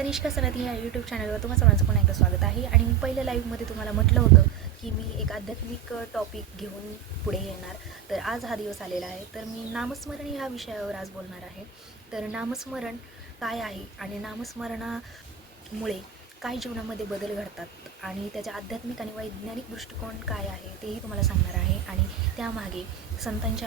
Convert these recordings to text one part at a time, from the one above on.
तनिष्का सनाती या यूट्यूब चॅनलवर तुम्हा सर्वांचं पुन्हा एकदा स्वागत आहे. आणि मी पहिल्या लाईव्हमध्ये तुम्हाला म्हटलं होतं की मी एक आध्यात्मिक टॉपिक घेऊन पुढे येणार. तर आज हा दिवस आलेला आहे. तर मी नामस्मरण ह्या विषयावर आज बोलणार आहे. तर नामस्मरण काय आहे आणि नामस्मरणामुळे काय जीवनामध्ये बदल घडतात आणि त्याच्या आध्यात्मिक आणि वैज्ञानिक दृष्टिकोन काय आहे तेही तुम्हाला सांगणार आहे. आणि त्यामागे संतांचे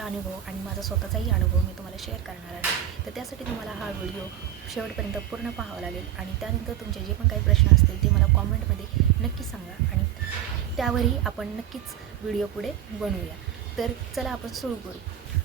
अनुभव आणि माझा स्वतःचाही अनुभव मी तुम्हाला शेअर करणार आहे. तर त्यासाठी तुम्हाला हा व्हिडिओ शेवटपर्यंत पूर्ण पाहावं लागेल आणि त्यानंतर तुमचे जे पण काही प्रश्न असतील ते मला कॉमेंटमध्ये नक्की सांगा आणि त्यावरही आपण नक्कीच व्हिडिओ पुढे बनवूया. तर चला आपण सुरू करू.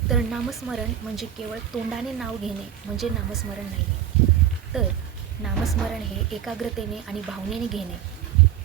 तर नामस्मरण म्हणजे केवळ तोंडाने नाव घेणे म्हणजे नामस्मरण नाही. तर नामस्मरण हे एकाग्रतेने आणि भावनेने घेणे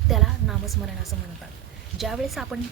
त्याला नामस्मरण असं म्हणतात. ज्यावेळेस आपण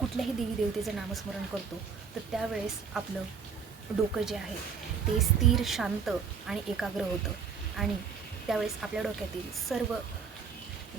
कुठल्याही देवी देवतेचं नामस्मरण करतो तर त्यावेळेस आपलं डोकं जे आहे ते स्थिर, शांत आणि एकाग्र होतं आणि त्यावेळेस आपल्या डोक्यातील सर्व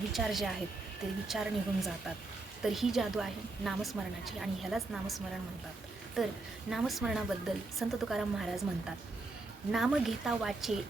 विचार जे आहेत ते विचार निघून जातात. तर ही जादू आहे नामस्मरणाची आणि ह्यालाच नामस्मरण म्हणतात. तर नामस्मरणाबद्दल संत तुकाराम महाराज म्हणतात, नाम घेता वाचे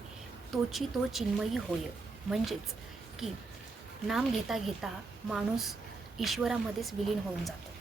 तोची तो चिन्मयी होय. म्हणजेच की नाम घेता घेता माणूस ईश्वरामध्येच विलीन होऊन जातो.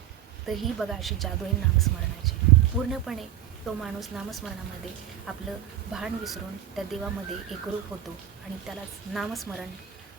तर ही बघा अशी जादू आहे नामस्मरणाची. पूर्णपणे तो माणूस नामस्मरणामध्ये आपलं भान विसरून त्या देवामध्ये एकरूप होतो आणि त्यालाच नामस्मरण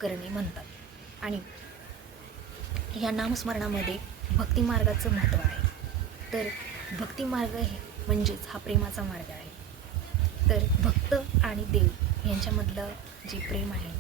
करणे म्हणतात. आणि ह्या नामस्मरणामध्ये भक्तिमार्गाचं महत्त्व आहे. तर भक्तिमार्ग हे म्हणजेच हा प्रेमाचा मार्ग आहे. तर भक्त आणि देव यांच्यामधलं जे प्रेम आहे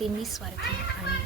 ते निस्वार्थी आणि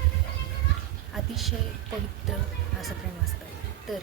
अतिशय पवित्र असं प्रेम असतं. तर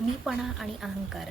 मीपणा आणि अहंकार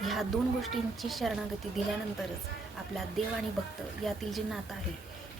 ह्या दोन गोष्टींची शरणागती दिल्यानंतरच आपला देव आणि भक्त यातील जे नातं आहे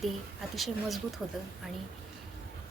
ते अतिशय मजबूत होतं आणि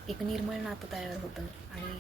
एक निर्मळ नातं तयार होतं. आणि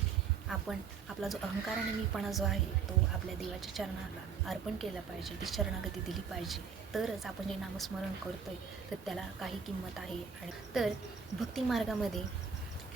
आपण आपला जो अहंकार आणि मीपणा जो आहे तो आपल्या देवाच्या चरणाला अर्पण केला पाहिजे, ती शरणागती दिली पाहिजे. तरच आपण जे नामस्मरण करतोय तर त्याला काही किंमत आहे. आणि तर भक्तिमार्गामध्ये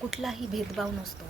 कुठलाही भेदभाव नसतो.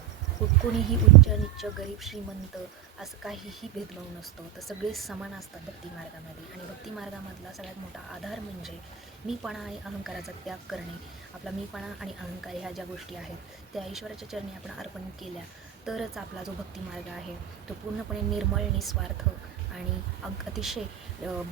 कोणीही उच्च नीच, गरीब श्रीमंत असं काहीही भेदभाव नसतो. तर सगळे समान असतात भक्तिमार्गामध्ये. आणि भक्तिमार्गामधला सगळ्यात मोठा आधार म्हणजे मीपणा आणि अहंकाराचा त्याग करणे. आपला मीपणा आणि अहंकार ह्या ज्या गोष्टी आहेत त्या ईश्वराच्या चरणी आपण अर्पण केल्या तरच आपला जो भक्तिमार्ग आहे तो पूर्णपणे निर्मळ, निस्वार्थ आणि अतिशय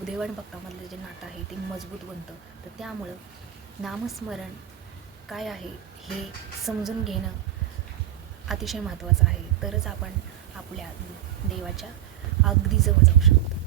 देवाण भक्तामधलं जे नातं आहे ते मजबूत बनतं. तर त्यामुळं नामस्मरण काय आहे हे समजून घेणं अतिशय महत्त्वाचं आहे. तरच आपण आपल्या देवाच्या अगदी जवळ जाऊ शकतो.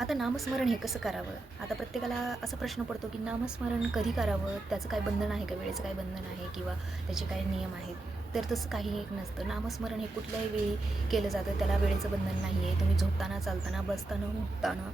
आता नामस्मरण हे कसं करावं? आता प्रत्येकाला असा प्रश्न पडतो की नामस्मरण कधी करावं? त्याचं काय बंधन आहे का? वेळेचं काय बंधन आहे किंवा त्याचे काही नियम आहेत? तर तसं काही एक नसतं. नामस्मरण हे कुठल्याही वेळी केलं जातं. त्याला वेळेचं बंधन नाही आहे. तुम्ही झोपताना, चालताना, बसताना, उठताना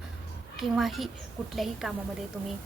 किंवाही कुठल्याही कामामध्ये तुम्ही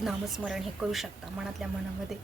नामस्मरण हे करू शकता. मनातल्या मनामध्ये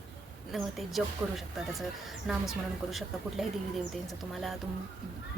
ते जप करू शकता, त्याचं नामस्मरण करू शकता. कुठल्याही देवी देवतेंचं तुम्हाला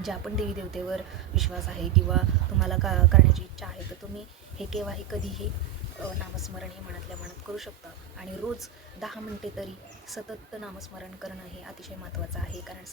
ज्या पण देवी देवतेवर विश्वास आहे किंवा तुम्हाला करण्याची इच्छा आहे तर तुम्ही हे केव्हाही कधीही नामस्मरण हे मनातल्या मनात करू शकता. आणि रोज 10 मिनटे तरी सतत नामस्मरण करणं हे अतिशय महत्त्वाचं आहे. कारण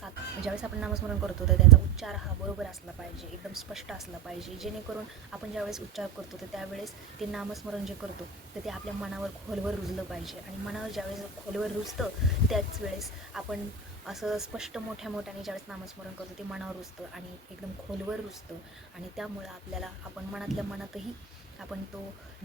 ज्यावेळेस आपण नामस्मरण करतो तर त्याचा उच्चार हा बरोबर असला पाहिजे, एकदम स्पष्ट असला पाहिजे, जेणेकरून आपण ज्यावेळेस उच्चार करतो तर त्यावेळेस ते नामस्मरण जे करतो तर ते आपल्या मनावर खोलवर रुजलं पाहिजे. आणि मनावर ज्यावेळेस खोलवर रुजतं त्याच वेळेस आपण असं स्पष्ट मोठ्याने ज्यावेळेस नामस्मरण करतो ते मनावर रुजतं आणि एकदम खोलवर रुजतं. आणि त्यामुळं आपल्याला आपण मनातल्या मनातही आपण तो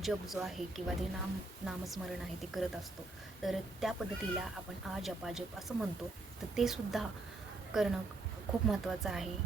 जप जो आहे किंवा ते नामस्मरण आहे ते करत असतो. तर त्या पद्धतीला आपण जप असं म्हणतो. तर ते सुद्धा करणं खूप महत्त्वाचं आहे.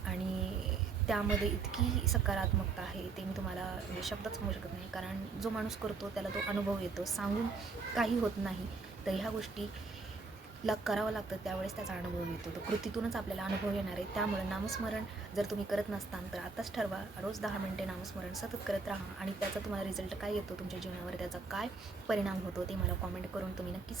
आणि त्यामध्ये इतकी सकारात्मकता आहे ते मी तुम्हाला म्हणजे शब्दात सांगू शकत नाही. कारण जो माणूस करतो त्याला तो अनुभव येतो. सांगून काही होत नाही. तर ह्या गोष्टीला करावं लागतं, त्यावेळेस त्याचा अनुभव येतो. तर कृतीतूनच आपल्याला अनुभव येणार आहे. त्यामुळे नामस्मरण जर तुम्ही करत नसताल तर आताच ठरवा, रोज 10 मिनटे नामस्मरण सतत करत राहा. आणि त्याचा तुम्हाला रिझल्ट काय येतो तुमच्या जीवनावर, त्याचा काय परिणाम होतो ते मला कॉमेंट करून तुम्ही नक्कीच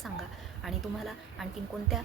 सांगा. आणि तुम्हाला आणखीन कोणत्या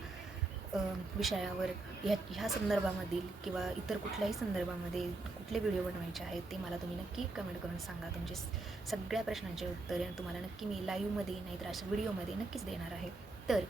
विषयावर ह्या संदर्भामधील किंवा इतर कुठल्याही संदर्भामध्ये कुठले व्हिडिओ बनवायचे आहेत ते मला तुम्ही नक्की कमेंट करून सांगा. तुमचे सगळ्या प्रश्नांचे उत्तर तुम्हाला नक्की मी लाईव्हमध्ये नाहीतर अशा व्हिडिओमध्ये नक्कीच देणार आहे. तर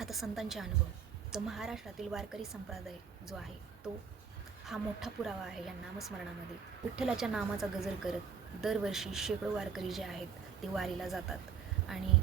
आता संतांचे अनुभव. तर महाराष्ट्रातील वारकरी संप्रदाय जो आहे तो हा मोठा पुरावा आहे या नामस्मरणामध्ये. विठ्ठलाच्या नामाचा गजर करत दरवर्षी शेकडो वारकरी जे आहेत ते वारीला जातात आणि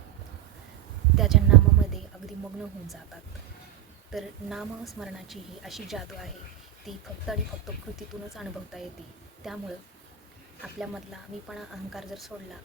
त्याच्या नामामध्ये नामामध्ये मग्न होऊन जातात. तर नामस्मरणाची ही अशी जादू आहे, ती फक्त आणि फक्त कृतीतूनच अनुभवता येते. त्यामुळं आपल्यामधला मीपणा, अहंकार जर सोडला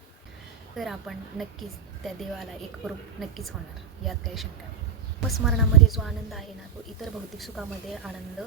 तर आपण नक्कीच त्या देवाला एकरूप नक्कीच होणार, यात काही शंका नाही. नामस्मरणामध्ये जो आनंद आहे ना, तो इतर भौतिक सुखामध्ये आनंद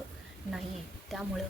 नाही आहे. त्यामुळं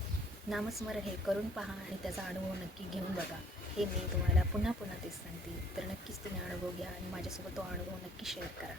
नामस्मरण हे करून पहा आणि त्याचा अनुभव नक्की घेऊन बघा. हे मी तुम्हाला पुन्हा पुन्हा तेच सांगते. तर नक्कीच तुम्ही अनुभव घ्या आणि माझ्यासोबत तो अनुभव नक्की शेअर करा.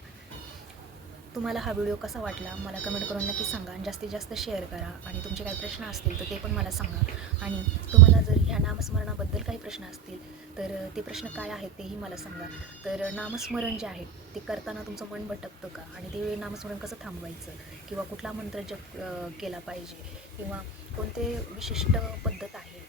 तुम्हाला हा व्हिडिओ कसा वाटला मला कमेंट करून नक्की सांगा आणि जास्तीत जास्त शेअर करा. आणि तुमचे काही प्रश्न असतील तर ते पण मला सांगा. आणि तुम्हाला जर ह्या नामस्मरणाबद्दल काही प्रश्न असतील तर ते प्रश्न काय आहेत तेही मला सांगा. तर नामस्मरण जे आहे ते करताना तुमचं मन भटकतं का, आणि ते नामस्मरण कसं थांबवायचं, किंवा कुठला मंत्र जप केला पाहिजे, किंवा कोणते विशिष्ट पद्धत आहे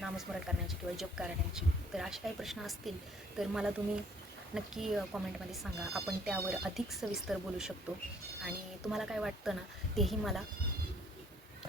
नामस्मरण करण्याची किंवा जप करण्याची, तर असे काही प्रश्न असतील तर मला तुम्ही नक्की कॉमेंटमध्ये सांगा. आपण त्यावर अधिक सविस्तर बोलू शकतो. आणि तुम्हाला काय वाटतं ना, तेही मला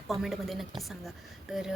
कॉमेंटमध्ये नक्की सांगा. तर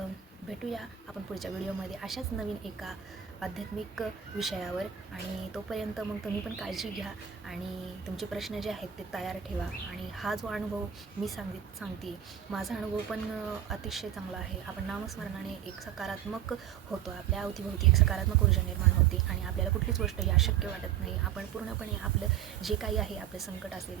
भेटूया आपण पुढच्या व्हिडिओमध्ये अशाच नवीन एका आध्यात्मिक विषयावर. आणि तोपर्यंत मग तुम्ही पण काळजी घ्या आणि तुमचे प्रश्न जे आहेत ते तयार ठेवा. आणि हा जो अनुभव मी सांगते, माझा अनुभव पण अतिशय चांगला आहे. आपण नामस्मरणाने एक सकारात्मक होतो, आपल्या अवतीभोवती एक सकारात्मक ऊर्जा निर्माण होते आणि आपल्याला कुठलीच गोष्ट ही अशक्य वाटत नाही. आपण पूर्णपणे आपलं जे काही आहे, आपलं संकट असेल,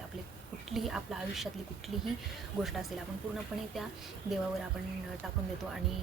आपल्या आयुष्यातली कुठलीही गोष्ट असेल, आपण पूर्णपणे त्या देवावर आपण टाकून देतो आणि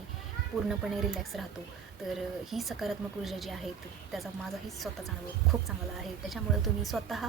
पूर्णपणे रिलॅक्स राहतो. तर ही सकारात्मक ऊर्जा जी आहे त्याचा माझाही स्वतःचा अनुभव खूप चांगला आहे. त्याच्यामुळे तुम्ही स्वतः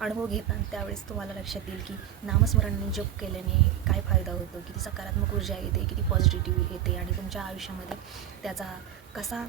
अनुभव घेता त्यावेळेस तुम्हाला लक्षात येईल की नामस्मरणाने जप केल्याने काय फायदा होतो, किती सकारात्मक ऊर्जा येते, किती पॉझिटिव्हिटी येते आणि तुमच्या आयुष्यामध्ये त्याचा कसा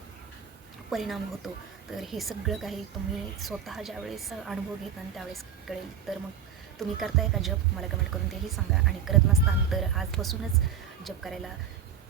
परिणाम होतो. तर हे सगळं काही तुम्ही स्वतः ज्यावेळेस अनुभव घेता त्यावेळेस कळेल. तर मग तुम्ही करताय का जप, मला कमेंट करून तेही सांगा. आणि करत नसताना तर आजपासूनच जप करायला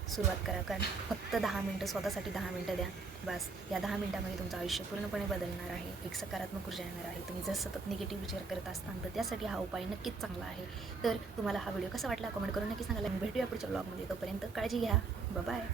सुरुवात करा. कारण फक्त 10 मिनटं स्वतःसाठी 10 मिनटं द्या. बस या 10 मिनटामध्ये तुमचं आयुष्य पूर्णपणे बदलणार आहे, एक सकारात्मक ऊर्जा येणार आहे. तुम्ही जर सतत निगेटिव्ह विचार करत असताना तर त्यासाठी हा उपाय नक्कीच चांगला आहे. तर तुम्हाला हा व्हिडिओ कसा वाटला कमेंट करून नक्की सांगायला. भेटूया पुढच्या ब्लॉगमध्ये. तोपर्यंत काळजी घ्या. बाय.